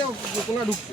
দে কোনা ঢুকছে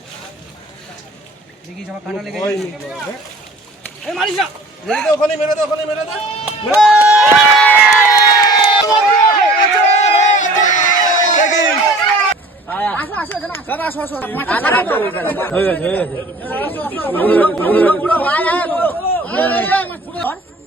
দেখি সব কাটা লেগে এই মারিস না মেরে দে ওখানে মেরে দে আসো হয়ে গেছে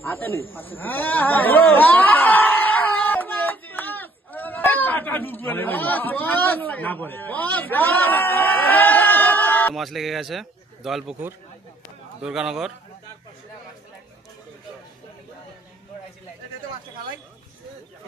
হাতে নেই মাছ লেগে গেছে দয়ালপুকুর দুর্গানগর।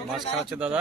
মাছ খাওয়াচ্ছে দাদা।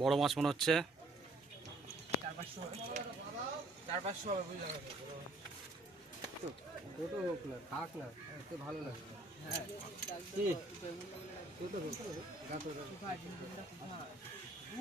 বড় মাছ মনে হচ্ছে। 400-500 হবে বুঝলাম। ছোট হোক না থাক না এতে ভালো লাগে হ্যাঁ কি ছোট হোক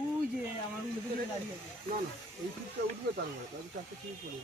ওই যে আমার উঠে দাঁড়িয়ে আছে না না এই টুকটা উঠবে তার মানে তাহলে চারটে শুরু করে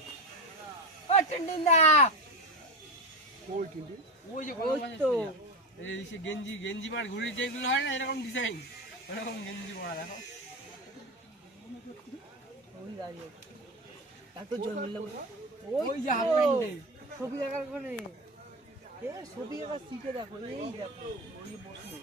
ও টিন্ডিন্দা ওই কিন্তু ওই যে তো এই সে গেঞ্জি পার ঘুরে যেগুলো হয় না এরকম ডিজাইন এরকম গেঞ্জি পরা দেখো ওই দাঁড়িয়ে এত জোর মিললে ওই যে হাফ প্যান্টে ছবি দেখার কোনে এ ছবি এবার শিখে দেখো এই দেখো ওই বসলো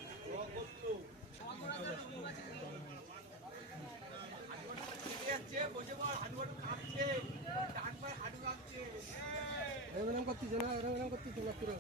এরকম করতেছ না এরকম করতেছ না পুরো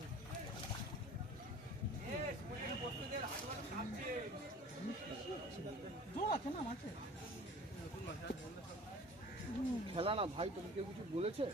খেলা না ভাই তুমি কেউ কিছু বলেছে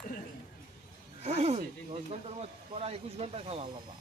10 ঘন্টার মাছ পড়া 21 ঘন্টা খেলা বাবা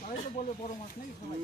তাই তো বলে বড় মাছ নাকি সবাই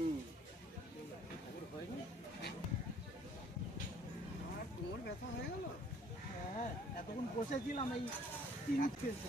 তোমার ব্যথা হয়ে গেল হ্যাঁ এতক্ষণ বসেছিলাম এই 3 খেলতে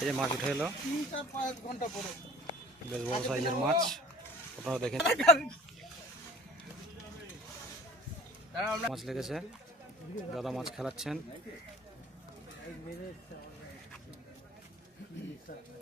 এই যে মাছ উঠে এলো 3-4-5 ঘন্টা পরে বেশ বড় সাইজের মাছ আপনারা দেখেন। মাছ লেগেছে দাদা মাছ খেলাচ্ছেন।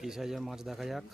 কি সাইজের মাছ দেখা যাক।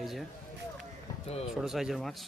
এই যে ছোট সাইজের মাছ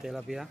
তেলাপিয়া।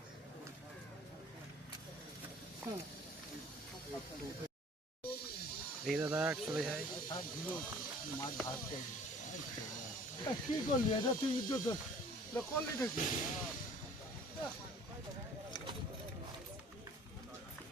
এই দাদা চলে যায় মাছ ভাজতে কি করলি এটা তুই করলি দেখি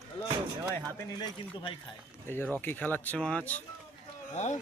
হ্যালো ভাই হাতে নিলেই কিন্তু ভাই খায়। এই যে রকি খেলাচ্ছে মাছ। হ্যাঁ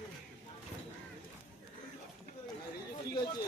ঠিক আছে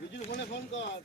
বিজুর ফোনে ফোন কর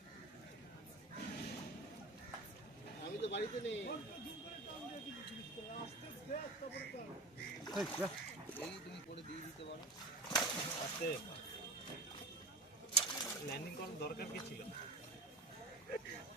আমি তো বাড়িতে নেই তুমি করে দিয়ে দিতে পারো আস্তে ল্যান্ডিং করার দরকার কি ছিল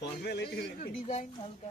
ফর্মালিটি ডিজাইন হালকা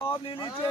সব নিয়ে নিচে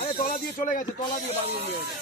আরে তলা দিয়ে চলে গেছে তলা দিয়ে বাড়িয়ে নিয়ে গেছে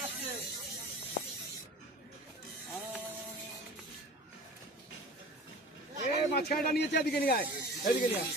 মাঝখানটা নিয়েছে এদিকে নিয়ে আয় এদিকে নিয়ে আয়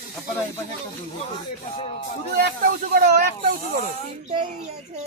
শুধু একটা উঁচু করো তিনটেই আছে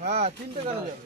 হ্যাঁ তিনটে করা যাবে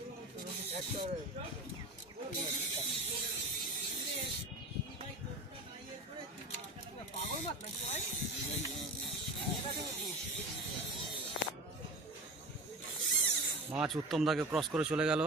মাছ উত্তম দাকে ক্রস করে চলে গেল।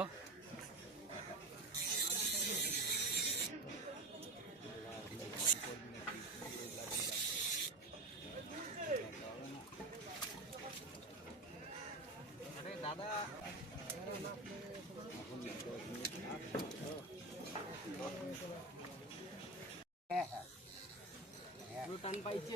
টান পাইছে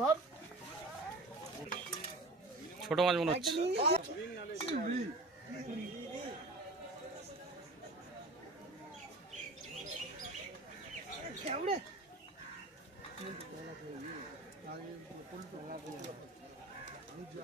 ধর ছোট মাছ মনে হচ্ছে।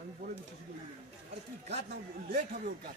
আমি বলে দিচ্ছি শুধু আরে তুই কাট না লেট হবে ওর কাজ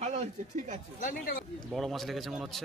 ভালো হয়েছে ঠিক আছে বড় মাছ লেগেছে মনে হচ্ছে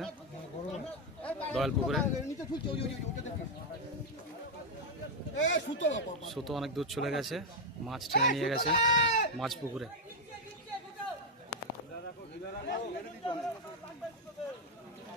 দয়াল পুকুরে। সুতো অনেক দূর চলে গেছে, মাছ টেনে নিয়ে গেছে মাছ পুকুরে।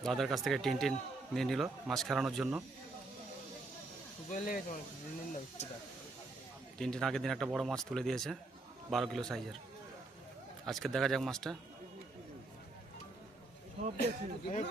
দাদার কাছ থেকে টিন নিয়ে নিল মাছ খেলানোর জন্য। টিন আগের দিন একটা বড় মাছ তুলে দিয়েছে 12 কিলো সাইজের। আজকে দেখা যাক মাছটা।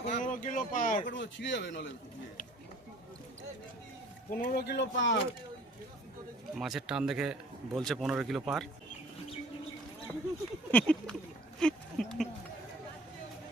15 কিলো পার ছিঁড়ে যাবে নলে 15 কিলো পার। মাছের টান দেখে বলছে 15 কিলো পার।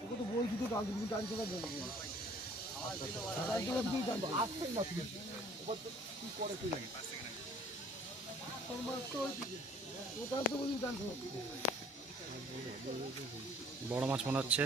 ওকে তো বলছি তো ডাল দিবি গাড়ি চলা বলবো আসছেই না তুমি কি করে তুই বড় মাছ মনে হচ্ছে।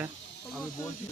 আমি বলছি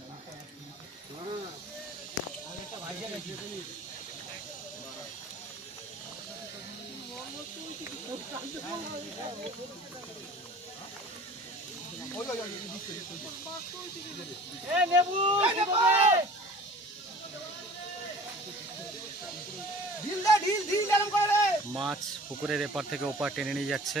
মাছ পুকুরের এপার থেকে ওপার টেনে নিয়ে যাচ্ছে,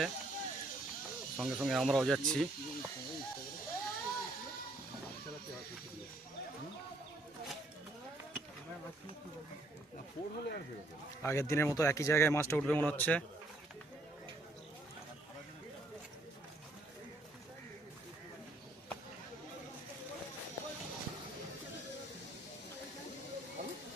সঙ্গে সঙ্গে আমরাও যাচ্ছি। আগের দিনের মতো একই জায়গায় মাছটা উঠবে মনে হচ্ছে।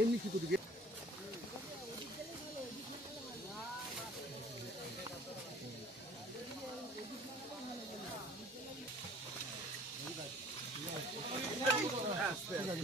এমনি কি করবি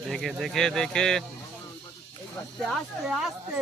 দেখে দেখে দেখে আস্তে আস্তে আস্তে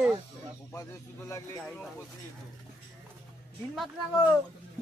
দিন মাত্র না গো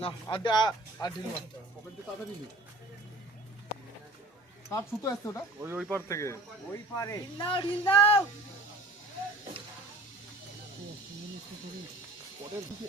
না আর ঢিল মার ওখান থেকে তাড়াতাড়ি নি কার সুতো আসছে ওটা ওই পার থেকে ঢিল দাও ঢিল দাও পটের দিকে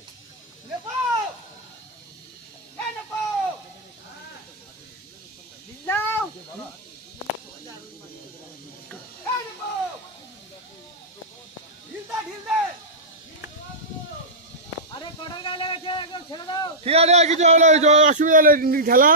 ঢিল দাও আরে কটার গায়ে লেগেছে একদম ছেড়ে দাও। ঠিক আছে কিছু হলে অসুবিধা হলে ঢেলা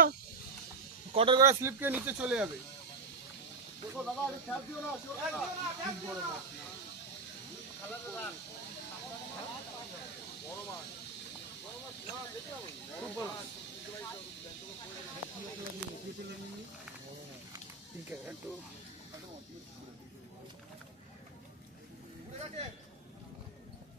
কটার করে স্লিপকে নিচে চলে যাবে দেখো দাদা আরে খেয়াল দিও না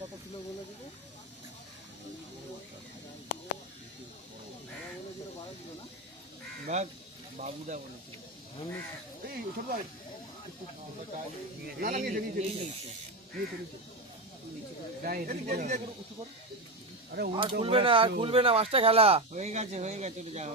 কত কিলো বলে দিবে বাবুদা বলেছিল এই ছোট ভাই না না নিচে নিচে নিচে খুলবে না আর খুলবে না মাছটা খেলা হয়ে গেছে চলে যাও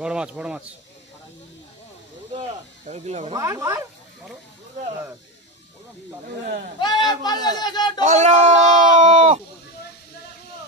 বড় মাছ বড় মাছ।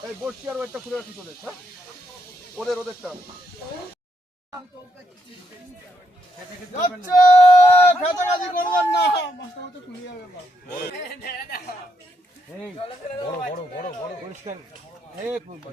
এই বসছি আর একটা খুলে রাখি চলে হ্যাঁ ওদেরটা যাচ্ছে খেতাকাজি করবেন না মাছটা মতো খুলে যাবে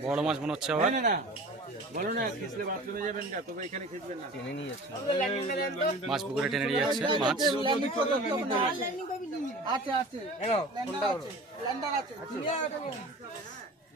বড় মাছ মনে হচ্ছে আবার। বলো না খিসলে বাথরুমে যাবেন না তবে এখানে খিসবেন না টেনে নিয়ে যাচ্ছে মাছ পুকুরে টেনে নিয়ে যাচ্ছে মাছ। আছে আছে ল্যান্ডার আছে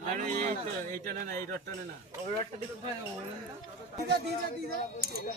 আরে এই তো এইটা না এই রডটা না ওই রডটা দিতে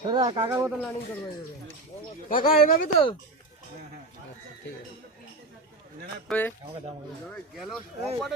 তোরা কাকার মতন লার্নিং করবে কাকা এভাবে তো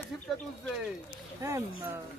ঠিক আছে হ্যাঁ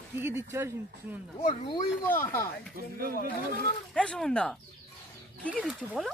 কি কি দিচ্ছ সুমনদা ও রুই মাছ হ্যাঁ সুমনদা কি কি দিচ্ছ বলো?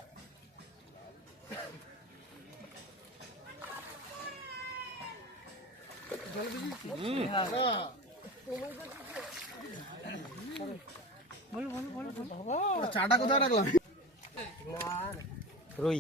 বলো বলো বলো বলো। চাটা কোথায় রাখলাম? রুই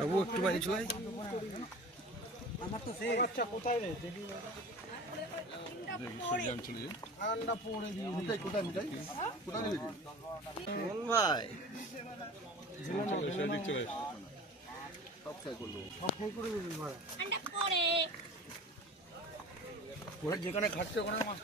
বাবু একটু বাইরে চলে আয়। আমার তো সেই আচ্ছা কোথায় রে? ঠান্ডা পড়ে দিয়ে কোথায় কোথায় মিটাই? কোথায় নিবি? কোন ভাই? সব খাই করলো। সব খাই করে দিবি মারা। ওরা যেখানে খাচ্ছে ওখানে মাছ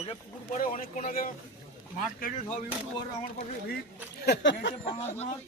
ওদের পুকুর পরে অনেকক্ষণ আগে মাছ কেটে সব ইউটিউবার আমার পাশে ভিড় এসে পাঙাশ মাছ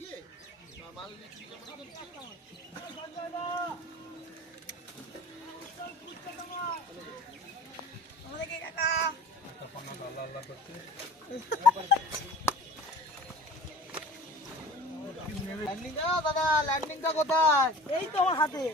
ল্যান্ডিংটা কোথায়? এই তো আমার হাতে।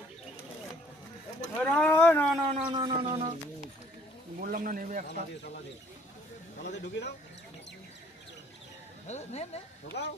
না না না না না না না বললাম না নেবে একটা ঢুকি নাও ঢোকাও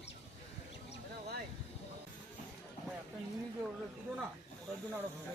একটা নিয়ে যে ওটা দিতো না ওটার জন্য আরো ভালো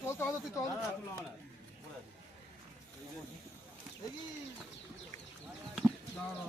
চল চল তুই চল। দেখি না না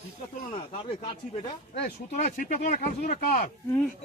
ছিপটা তোলো না, কার রে কার ছিপ এটা? এই সুতরা ছিপটা তোলো না, কার সুতরা কার?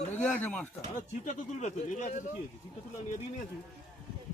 লেগে আছে মাছটা। আরে ছিপটা তো তুলবে তো, লেগে আছে তো কি হয়েছে? ছিপটা তুলে নিয়ে দিয়ে নিয়েছি।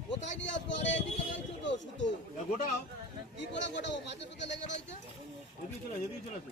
কোথায় নিয়ে আসবো? আরে এদিকে রয়েছে তো সুতো। গোটাও কি করে গোটাবো? মাছের সাথে লেগে রয়েছে। এদিকে চলে আসে।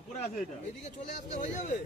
উপরে আছে এটা। এদিকে চলে আসতে হয়ে যাবে।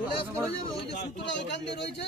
চলে আসতে হয়ে যাবে। ওই যে সুতোটা ওইখান দিয়ে রয়েছে,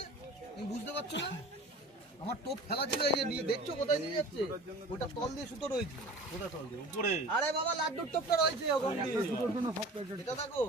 তুমি বুঝতে পারছো না? আমার টোপ ফেলা ছিল, এই যে নিয়ে দেখছো কোথায় নিয়ে যাচ্ছে? ওটা তল দিয়ে সুতো রয়েছে। কোথায় তল দিয়ে? উপরে। আরে বাবা লাড্ডুর টোপটা রয়েছে ওখান দিয়ে। সুতোর জন্য শক্ত হয়েছে। এটা দেখো।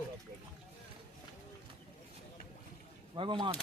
ভাইবা মাছ।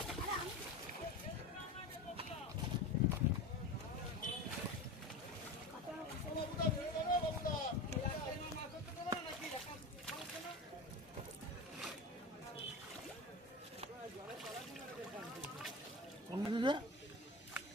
কোন দিকে?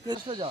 কেসটা যা।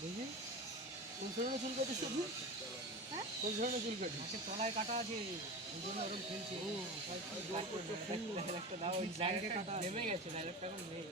দেখি কোন ধরনের চুল কাটিস তুই? হ্যাঁ কোন ধরনের চুল কাটিস? মাছের তলায় কাটা আছে ওই জন্য ওরকম ফেলছে। ও জোর করতে ফুল একটা দাও ওই সাইডে কাটা নেমে গেছে ডাইরেক্ট এখন নেই।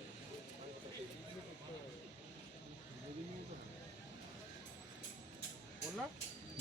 বললা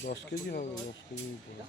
10 কেজি হবে, 10 কেজি পড়ে।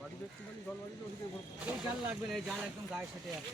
বাড়ি দেখতে পারি জল বাড়িতে ওদিকে এই জাল লাগবে না, এই জাল একদম গায়ে সেটে আছে।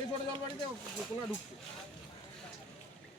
এই ছোট জল বাড়িতে কোলা ঢুকছে।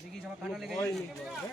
দেখি সব কাটা লেগে গেছে।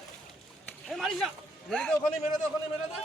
এই মারিস না। মেরে দে ওখানে, মেরে দে ওখানে, মেরে দে।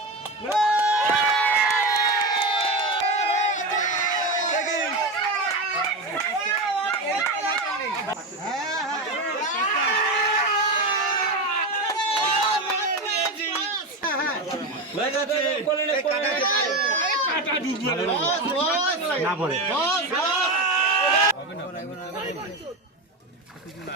না পড়ে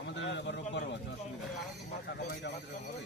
আমাদের আবার রোববার আছে অসুবিধা টাকা পয়সা আমাদের হবে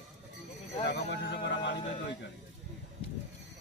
টাকা পয়সা সব আমরা মানি দেয় তো ওইখানে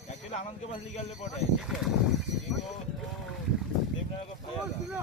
অ্যাকচুয়ালি আনন্দকে বাস লিগালে পড়ে ঠিক আছে কিন্তু তো দেবনার को फायदा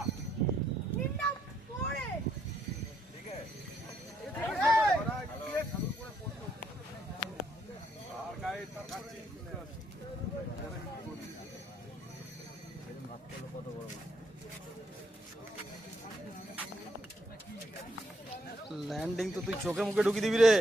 নিন্দা পড়ে ঠিক আছে আর গায়ে তাকাচ্ছি ল্যান্ডিং তো তুই চোখে মুখে ঢুকি দিবি রে।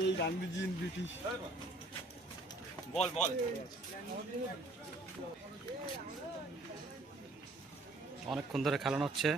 এই গান্ধীজি ব্রিটিশ বল বল অনেকক্ষণ ধরে খেলানো হচ্ছে।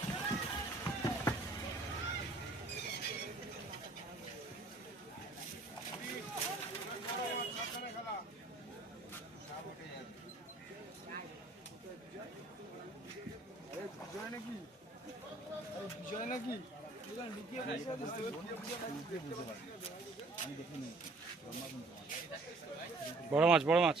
বড় মাছ বড় মাছ।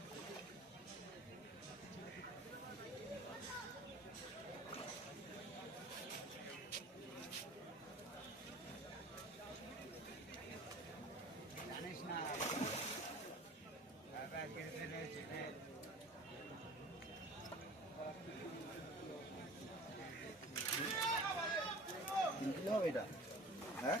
হ্যাঁ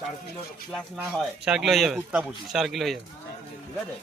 4 কিলো প্লাস না হয় 4 কিলো হয়ে যাবে, কুত্তা পুষি 4 কিলো হয়ে যাবে। ঠিক আছে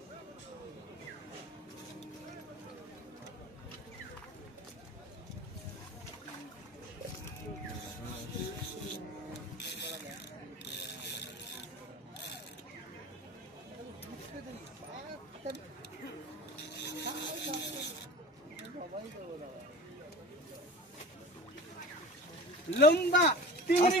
লম্বা চিংড়ি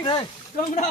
টংরা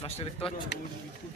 মাছটা দেখতে পাচ্ছ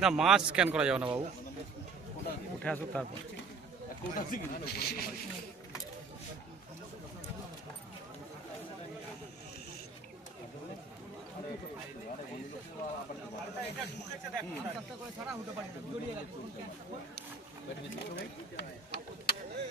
না? মাছ স্ক্যান করা যাবে না বাবু, উঠে আসুক তারপর।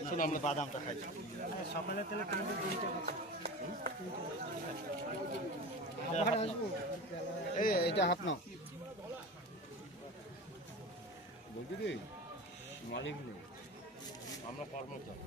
শোনো আমরা বাদামটা খাই সকালে তাহলে এটা হাত নাও। মালিক নেই, আমরা কর্মচারী।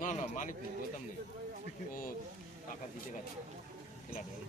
না না মালিক নেই, বেতন নেই, ও টাকা দিতে গেছে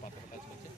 পাথর কাজ করছে।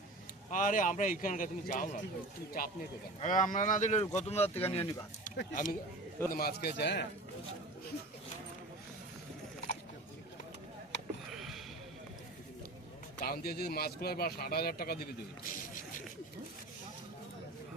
আরে আমরা এইখানকার, তুমি যাও না, তুমি চাপ নিতে কেন? আমরা না দিলে গতম রাত থেকে নিয়ে নিবা। আমি মাছ খেয়েছে। হ্যাঁ টান দিয়ে যদি মাছ খোলার বা 60,000 টাকা দিলে দিবি।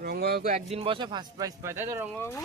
রঙ্গবাবু একদিন বসে ফার্স্ট প্রাইজ পায়, তাই তো রঙ্গবাবু?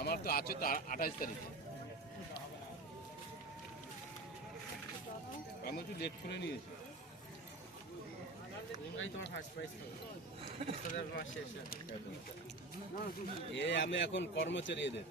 আমার তো আছে তো 28 তারিখে। আমি একটু লেট করে নিয়েছি। তোমার ফার্স্ট প্রাইজ মাস শেষ। আমি এখন কর্মচারী এদের।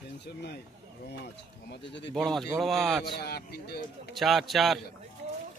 টেনশন নাই, বড় মাছ। আমাদের যদি বড় মাছ, বড় মাছ। 8-3টে 4 4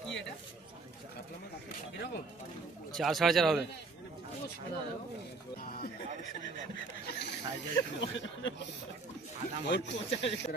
কি এটা এরকম 4 4.5 হবে।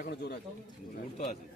এখনো জোর আছে, জোর তো আছে।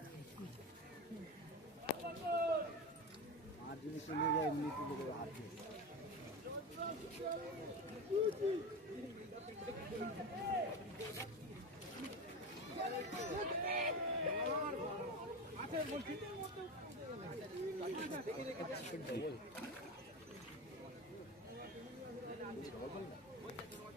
আর জিনিস নিয়ে যায় এমনি তুলে দেবে হাত দিয়ে।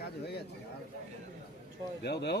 কাজ হয়ে গেছে। দাও দাও।